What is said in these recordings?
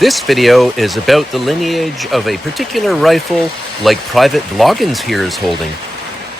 This video is about the lineage of a particular rifle like Private Bloggins here is holding.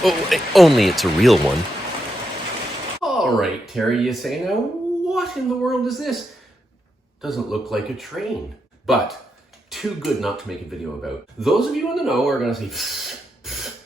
Oh, only it's a real one. Alright, Terry, you say, now what in the world is this? Doesn't look like a train, but too good not to make a video about. Those of you in the know are going to say,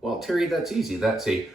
well, Terry, that's easy. That's a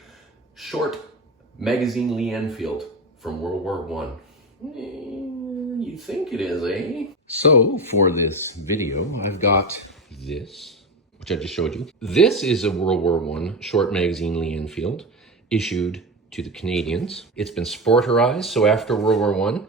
short magazine Lee Enfield from World War I. You think it is, eh? So, for this video, I've got this, which I just showed you. This is a World War I short magazine Lee Enfield, issued to the Canadians. It's been sporterized, so after World War I,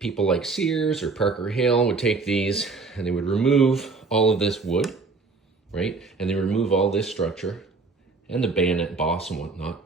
people like Sears or Parker Hale would take these and they would remove all of this wood, right? And they would remove all this structure and the bayonet boss and whatnot,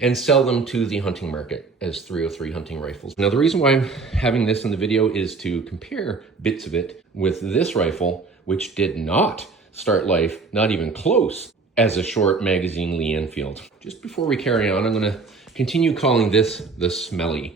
and sell them to the hunting market as .303 hunting rifles. Now, the reason why I'm having this in the video is to compare bits of it with this rifle, which did not start life, not even close, as a short magazine Lee Enfield. Just before we carry on, I'm gonna continue calling this the Smle,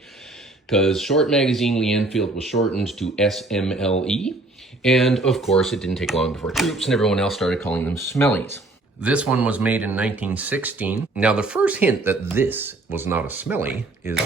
because short magazine Lee Enfield was shortened to SMLE, and of course it didn't take long before troops and everyone else started calling them Smles. This one was made in 1916. Now, the first hint that this was not a Smle is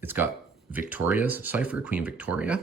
it's got Victoria's cipher, Queen Victoria,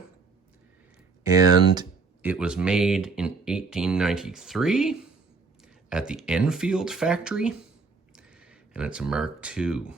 and it was made in 1893 at the Enfield factory, and it's a Mark II.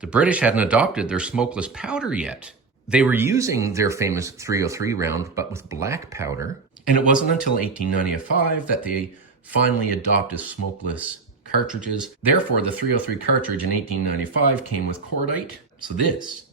The British hadn't adopted their smokeless powder yet. They were using their famous .303 round, but with black powder. And it wasn't until 1895 that they finally adopted smokeless cartridges. Therefore, the .303 cartridge in 1895 came with cordite. So this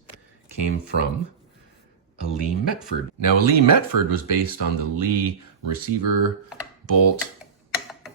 came from a Lee Metford. Now, a Lee Metford was based on the Lee receiver, bolt,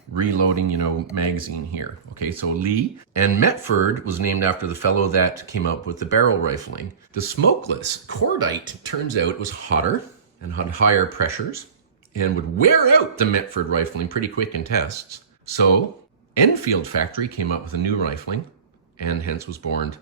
reloading, magazine here. Okay, so Lee and Metford was named after the fellow that came up with the barrel rifling. The smokeless cordite, turns out, was hotter and had higher pressures and would wear out the Metford rifling pretty quick in tests. So Enfield factory came up with a new rifling, and hence was born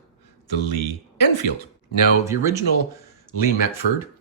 the Lee Enfield. Now, the original Lee Metford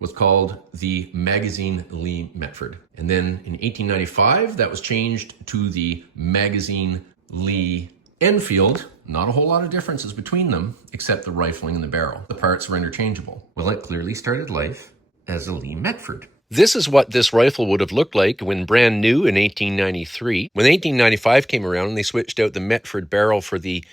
was called the Magazine Lee Metford. And then in 1895, that was changed to the Magazine Lee Enfield. Not a whole lot of differences between them, except the rifling and the barrel. The parts were interchangeable. Well, it clearly started life as a Lee Metford. This is what this rifle would have looked like when brand new in 1893. When 1895 came around and they switched out the Metford barrel for the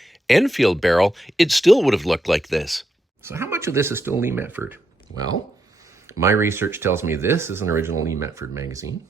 Enfield barrel, it still would have looked like this. So how much of this is still Lee Metford? Well, my research tells me this is an original Lee Metford magazine.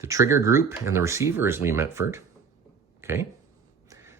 The trigger group and the receiver is Lee Metford. Okay.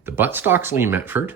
The buttstock's Lee Metford.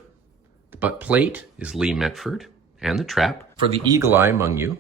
The butt plate is Lee Metford. And the trap. For the eagle eye among you,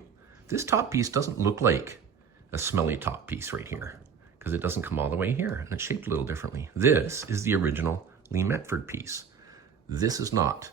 this top piece doesn't look like a Smle top piece right here, because it doesn't come all the way here, and it's shaped a little differently. This is the original Lee Metford piece. This is not,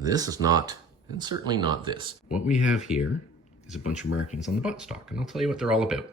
and certainly not this. What we have here is a bunch of markings on the buttstock, and I'll tell you what they're all about.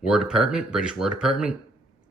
War Department, British War Department,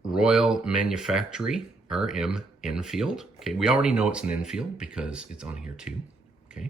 Royal Manufactory, RM Enfield. Okay, we already know it's an Enfield because it's on here too. Okay,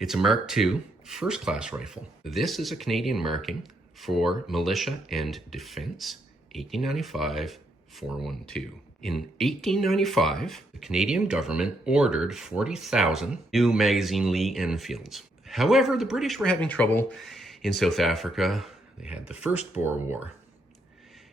it's a Mark II first class rifle. This is a Canadian marking for militia and defense, 1895 412. In 1895, the Canadian government ordered 40,000 new magazine Lee Enfields. However, the British were having trouble in South Africa. They had the First Boer War.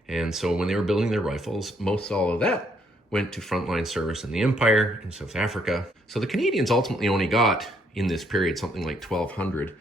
And so when they were building their rifles, most all of that went to frontline service in the Empire in South Africa. So the Canadians ultimately only got, in this period, something like 1,200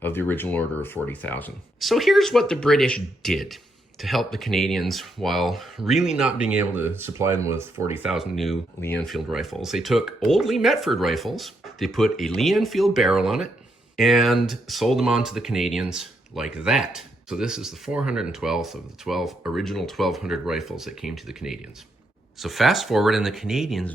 of the original order of 40,000. So here's what the British did to help the Canadians while really not being able to supply them with 40,000 new Lee Enfield rifles. They took old Lee Metford rifles, they put a Lee Enfield barrel on it, and sold them on to the Canadians like that. So this is the 412th of the original 1,200 rifles that came to the Canadians. So fast forward, and the Canadians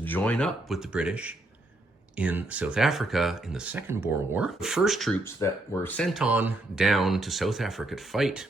join up with the British in South Africa in the Second Boer War. The first troops that were sent on down to South Africa to fight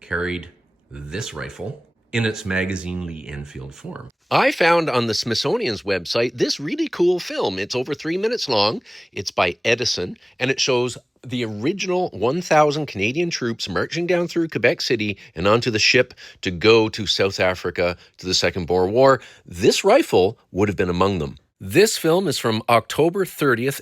carried this rifle in its magazine Lee Enfield form. I found on the Smithsonian's website this really cool film. It's over 3 minutes long. It's by Edison, and it shows The original 1,000 Canadian troops marching down through Quebec City and onto the ship to go to South Africa to the Second Boer War, this rifle would have been among them. This film is from October 30th,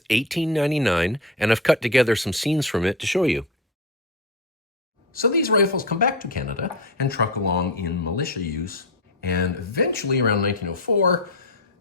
1899, and I've cut together some scenes from it to show you. So these rifles come back to Canada and truck along in militia use, and eventually around 1904,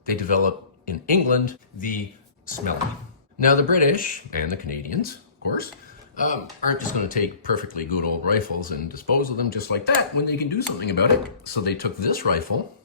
they develop in England the Smle. Now the British and the Canadians, of course, aren't just going to take perfectly good old rifles and dispose of them just like that when they can do something about it. So they took this rifle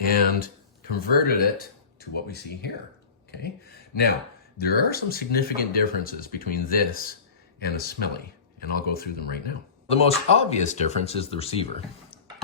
and converted it to what we see here, okay? Now, there are some significant differences between this and a Smle, and I'll go through them right now. The most obvious difference is the receiver.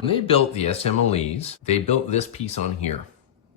When they built the SMLEs, they built this piece on here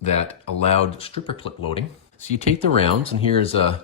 that allowed stripper clip loading. So you take the rounds, and here's a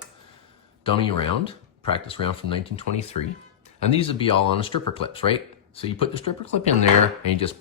dummy round, practice round from 1923, and these would be all on a stripper clips, right? So you put the stripper clip in there, and you just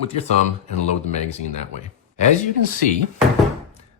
with your thumb and load the magazine that way. As you can see,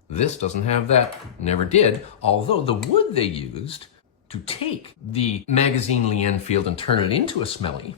this doesn't have that, never did, although the wood they used to take the magazine Lee Enfield and turn it into a Smle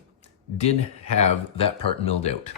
did have that part milled out.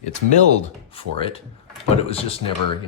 It's milled for it, but it was just never,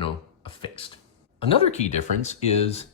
affixed. Another key difference is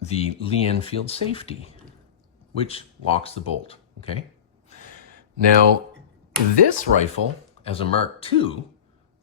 the Lee Enfield safety, which locks the bolt, okay? Now, this rifle, as a Mark II,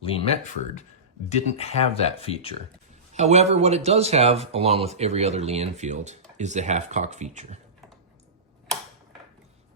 Lee Metford, didn't have that feature. However, what it does have, along with every other Lee Enfield, is the half-cock feature.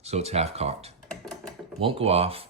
So it's half-cocked. Won't go off.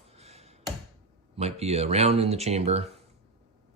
Might be a round in the chamber.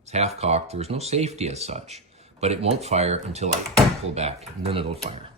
It's half-cocked. There's no safety as such, but it won't fire until I pull back, and then it'll fire.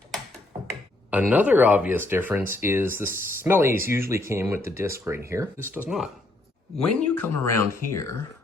Another obvious difference is the Smles usually came with the disc right here. This does not. When you come around here,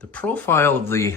the profile of the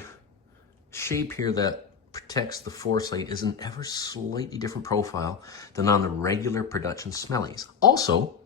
shape here that protects the foresight is an ever slightly different profile than on the regular production Smles. Also,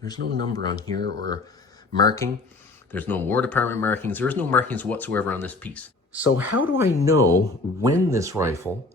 there's no number on here or marking. There's no War Department markings. There's no markings whatsoever on this piece. So how do I know when this rifle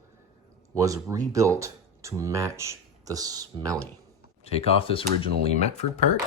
was rebuilt to match the Smle? Take off this original Lee Metford part.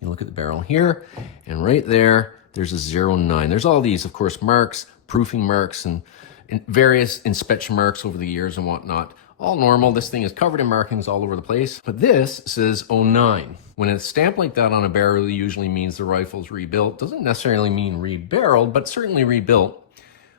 You look at the barrel here, and right there, there's a 09. There's all these, of course, marks, proofing marks, and various inspection marks over the years and whatnot. All normal. This thing is covered in markings all over the place. But this says 09. When it's stamped like that on a barrel, it usually means the rifle's rebuilt. Doesn't necessarily mean rebarreled, but certainly rebuilt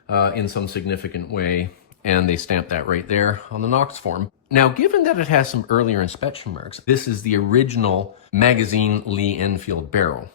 in some significant way. And they stamp that right there on the Knox form. Now, given that it has some earlier inspection marks, this is the original magazine Lee Enfield barrel.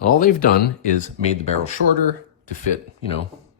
All they've done is made the barrel shorter to fit,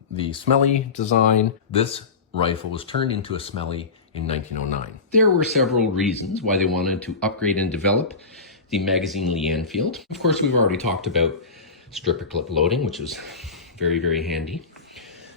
the Smle design. This rifle was turned into a Smle in 1909. There were several reasons why they wanted to upgrade and develop the magazine Lee Enfield. Of course, we've already talked about stripper clip loading, which was very, very handy.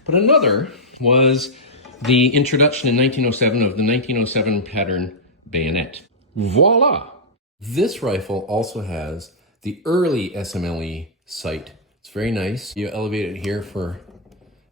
But another was the introduction in 1907 of the 1907 pattern bayonet. Voila! This rifle also has the early SMLE sight. It's very nice. You elevate it here for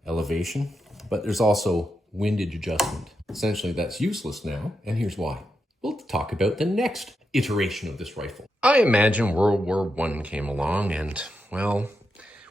elevation, but there's also windage adjustment. Essentially, that's useless now, and here's why. We'll talk about the next iteration of this rifle. I imagine World War I came along, and, well,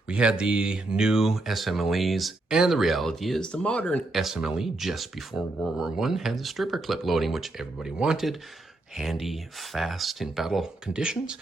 we had the new SMLEs, and the reality is the modern SMLE, just before World War I, had the stripper clip loading, which everybody wanted. Handy, fast in battle conditions.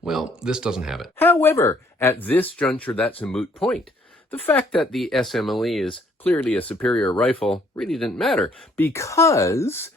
Well, this doesn't have it. However, at this juncture, that's a moot point. The fact that the SMLE is clearly a superior rifle really didn't matter, because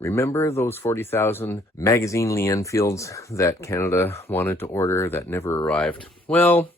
remember those 40,000 magazine Lee Enfields that Canada wanted to order that never arrived? Well,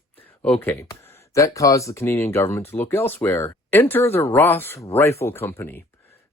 okay, that caused the Canadian government to look elsewhere. Enter the Ross Rifle Company.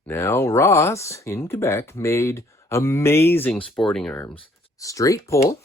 Now, Ross in Quebec made amazing sporting arms. Straight pull,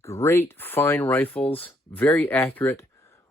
great fine rifles, very accurate,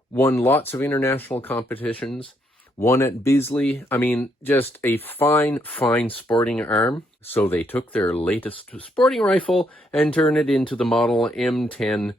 won lots of international competitions, won at Bisley. I mean, just a fine, fine sporting arm. So they took their latest sporting rifle and turned it into the model M10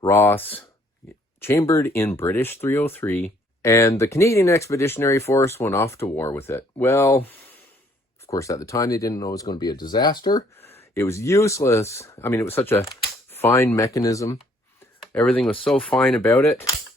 Ross, chambered in British .303, and the Canadian Expeditionary Force went off to war with it. Well, course, at the time, they didn't know it was going to be a disaster. It was useless. I mean, it was such a fine mechanism. Everything was so fine about it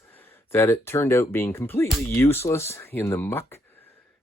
that it turned out being completely useless in the muck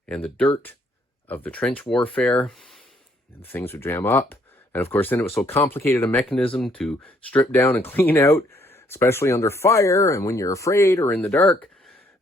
and the dirt of the trench warfare. And things would jam up. And of course, then it was so complicated a mechanism to strip down and clean out, especially under fire and when you're afraid or in the dark,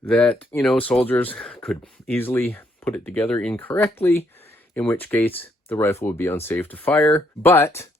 that, you know, soldiers could easily put it together incorrectly, in which case the rifle would be unsafe to fire. But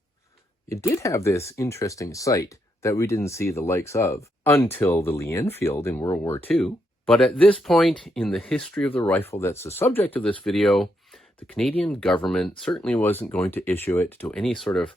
it did have this interesting sight that we didn't see the likes of until the Lee Enfield in World War II. But at this point in the history of the rifle that's the subject of this video, the Canadian government certainly wasn't going to issue it to any sort of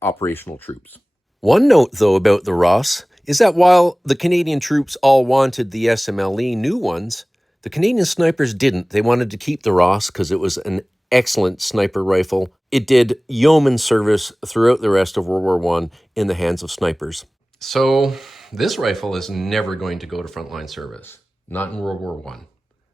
operational troops. One note, though, about the Ross is that while the Canadian troops all wanted the Smle new ones, the Canadian snipers didn't. They wanted to keep the Ross because it was an excellent sniper rifle. It did yeoman service throughout the rest of World War I in the hands of snipers. So this rifle is never going to go to frontline service, not in World War I.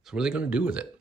So what are they going to do with it?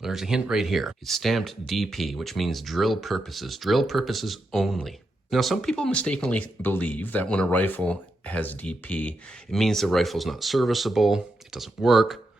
Well, there's a hint right here. It's stamped DP, which means drill purposes only. Now, some people mistakenly believe that when a rifle has DP, it means the rifle's not serviceable, it doesn't work,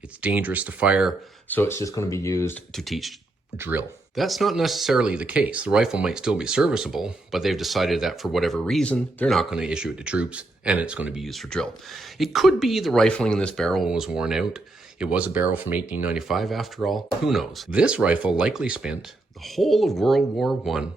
it's dangerous to fire, so it's just going to be used to teach drill. That's not necessarily the case. The rifle might still be serviceable, but they've decided that for whatever reason, they're not going to issue it to troops, and it's going to be used for drill. It could be the rifling in this barrel was worn out. It was a barrel from 1895 after all. Who knows? This rifle likely spent the whole of World War I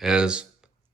as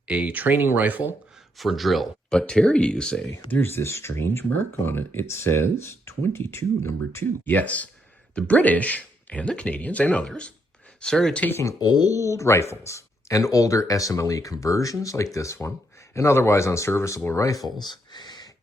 a training rifle for drill. But Terry, you say, there's this strange mark on it. It says 22, number 2. Yes, the British and the Canadians and others started taking old rifles and older Smle conversions like this one and otherwise unserviceable rifles,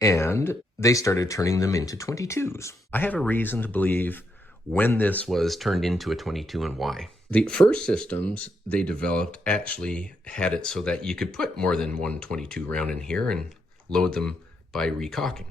and they started turning them into 22s. I have a reason to believe when this was turned into a 22 and why. The first systems they developed actually had it so that you could put more than one 22 round in here and load them by recocking.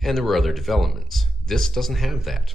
And there were other developments. This doesn't have that.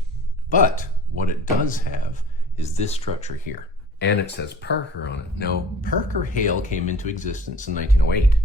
But what it does have is this structure here. And it says Parker on it. Now, Parker Hale came into existence in 1908.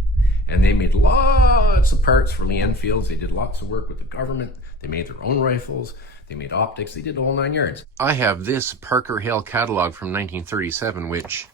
And they made lots of parts for Lee Enfields. They did lots of work with the government. They made their own rifles. They made optics. They did the whole 9 yards. I have this Parker Hale catalog from 1937, which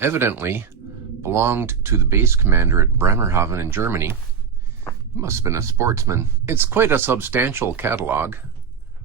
evidently belonged to the base commander at Bremerhaven in Germany. He must have been a sportsman. It's quite a substantial catalog.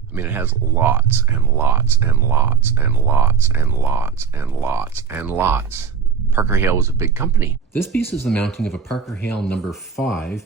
I mean, it has lots and lots and lots and lots and lots and lots and lots. Parker Hale was a big company. This piece is the mounting of a Parker Hale number 5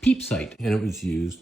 peep sight, and it was used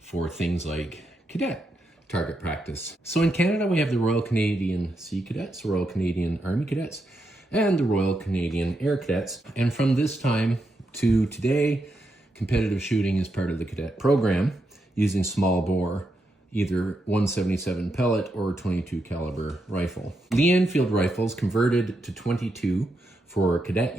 for things like cadet target practice. So in Canada, we have the Royal Canadian Sea Cadets, the Royal Canadian Army Cadets, and the Royal Canadian Air Cadets. And from this time to today, competitive shooting is part of the cadet program using small bore, either 177 pellet or 22 caliber rifle. Lee Enfield rifles converted to 22 for cadet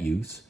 use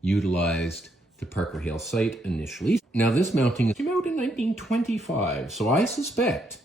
utilized the Parker Hale sight initially. Now this mounting came out in 1925, so I suspect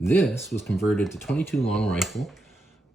this was converted to 22 long rifle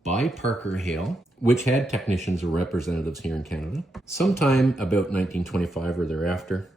by Parker Hale, which had technicians or representatives here in Canada. Sometime about 1925 or thereafter,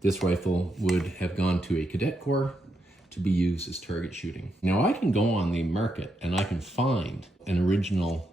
this rifle would have gone to a cadet corps to be used as target shooting. Now I can go on the market and I can find an original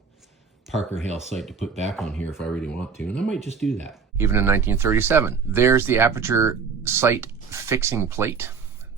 Parker Hale sight to put back on here if I really want to, and I might just do that. Even in 1937. There's the aperture sight fixing plate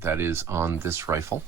that is on this rifle.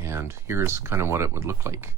And here's kind of what it would look like.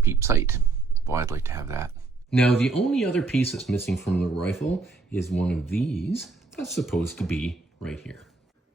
Peep sight. Boy, I'd like to have that. Now, the only other piece that's missing from the rifle is one of these. That's supposed to be right here.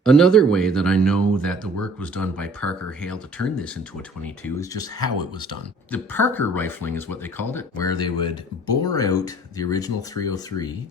Another way that I know that the work was done by Parker Hale to turn this into a 22 is just how it was done. The Parker rifling is what they called it, where they would bore out the original 303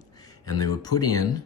and they would put in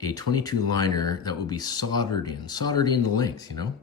a 22 liner that would be soldered in the length, you know?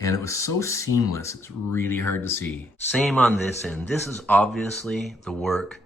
And it was so seamless, it's really hard to see. Same on this end. This is obviously the work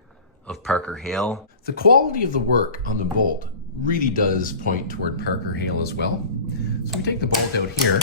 of Parker Hale. The quality of the work on the bolt really does point toward Parker Hale as well. So we take the bolt out here,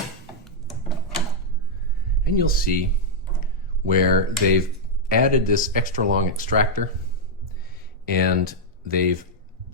and you'll see where they've added this extra long extractor, and they've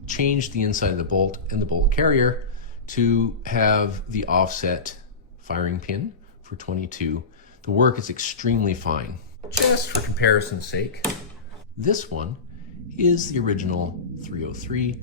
changed the inside of the bolt and the bolt carrier to have the offset firing pin for 22. The work is extremely fine. Just for comparison's sake, this one is the original 303,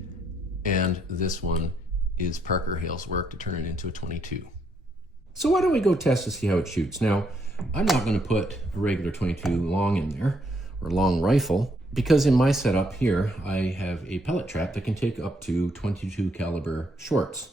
and this one is Parker Hale's work to turn it into a 22. So why don't we go test to see how it shoots? Now, I'm not going to put a regular 22 long in there, or long rifle, because in my setup here, I have a pellet trap that can take up to 22 caliber shorts.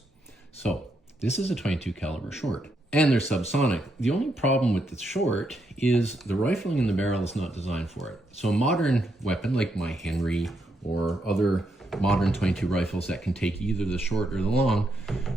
So this is a 22 caliber short, and they're subsonic. The only problem with the short is the rifling in the barrel is not designed for it. So a modern weapon like my Henry or other modern 22 rifles that can take either the short or the long,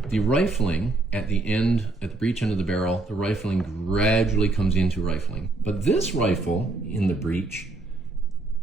the rifling at the end, at the breech end of the barrel, the rifling gradually comes into rifling. But this rifle in the breech,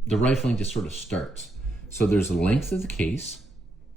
the rifling just sort of starts. So there's the length of the case,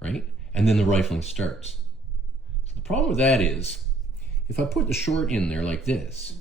right? And then the rifling starts. So the problem with that is, if I put the short in there like this,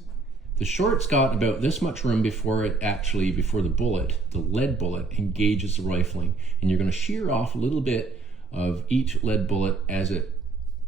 the short's got about this much room before the bullet, the lead bullet, engages the rifling. And you're going to shear off a little bit of each lead bullet as it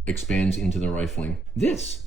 expands into the rifling. This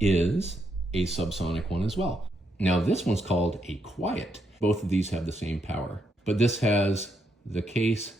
is a subsonic one as well. Now this one's called a quiet. Both of these have the same power, but this has the case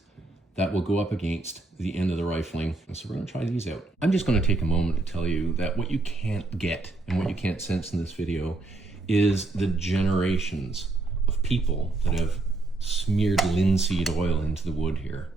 that will go up against the end of the rifling. And so we're going to try these out. I'm just going to take a moment to tell you that what you can't get and what you can't sense in this video is the generations of people that have smeared linseed oil into the wood here.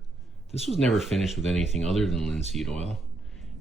This was never finished with anything other than linseed oil,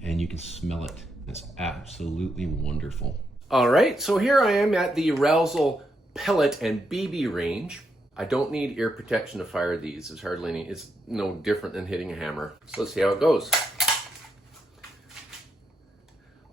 and you can smell it. It's absolutely wonderful. All right, so here I am at the Rousel pellet and BB range. I don't need ear protection to fire these. It's no different than hitting a hammer. So let's see how it goes.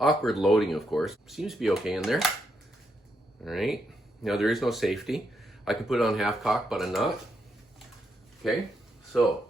Awkward loading, of course. Seems to be okay in there. All right, now there is no safety. I could put it on half cock, but I'm not. Okay, so.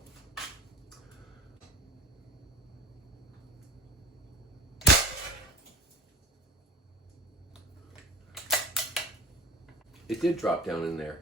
It did drop down in there.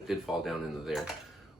It did fall down into there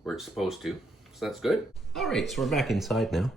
where it's supposed to, so that's good. All right, so we're back inside now.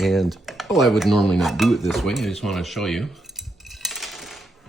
And, I would normally not do it this way. I just want to show you.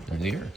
There they are.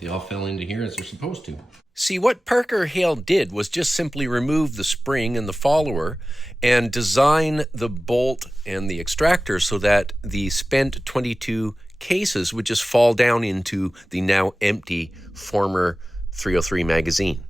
They all fell into here as they're supposed to. See, what Parker Hale did was just simply remove the spring and the follower and design the bolt and the extractor so that the spent 22 cases would just fall down into the now empty former 303 magazine.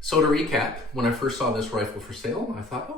So to recap, when I first saw this rifle for sale, I thought,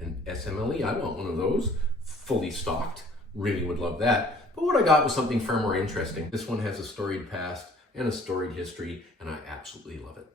an Smle, I want one of those, fully stocked. Really would love that. But what I got was something far more interesting. This one has a storied past and a storied history, and I absolutely love it.